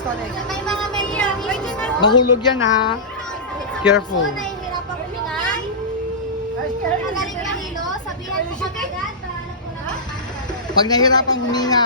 May mga may Mahulog yan ha. Careful. nahihirapang huminga. Magaling ka hilo, sabihan mo agad para alam ko lang. Pag nahirapang huminga,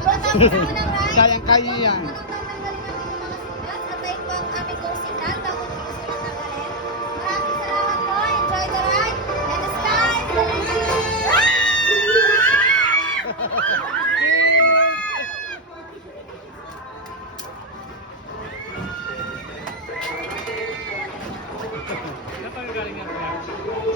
Pagkatapos mo ng ride, kayang-kaya yan. tanggalin natin yung mga sugat. Antayin ko ang aming go signal bago ko sila tanggalin. Maraming salamat po. Enjoy the ride. And the sky is the limit.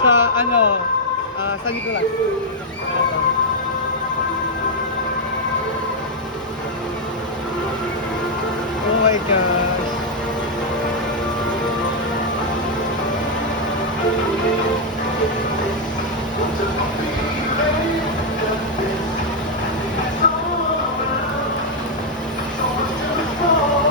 Sa ano, San Nicolas. Oh my gosh.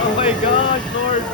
Oh my gosh, Lord.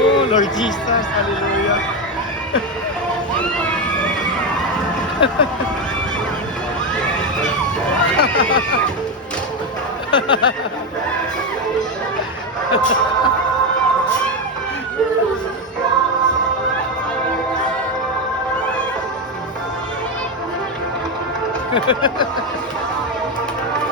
Oh, Lord Jesus, hallelujah.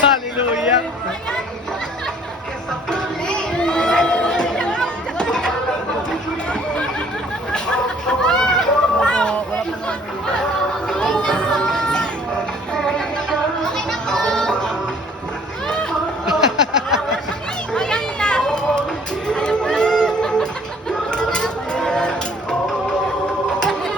Hallelujah. Okay na po. Ayan na.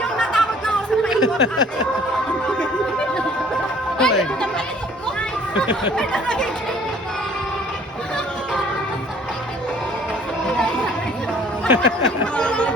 Yung natakot na ako sa paikot. Ay, napakitok ko.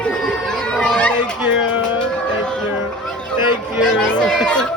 Thank you. Thank you. Thank you.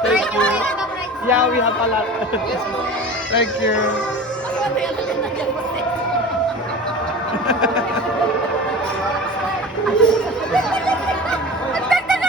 Thank you. Yeah, we have a lot. Thank you.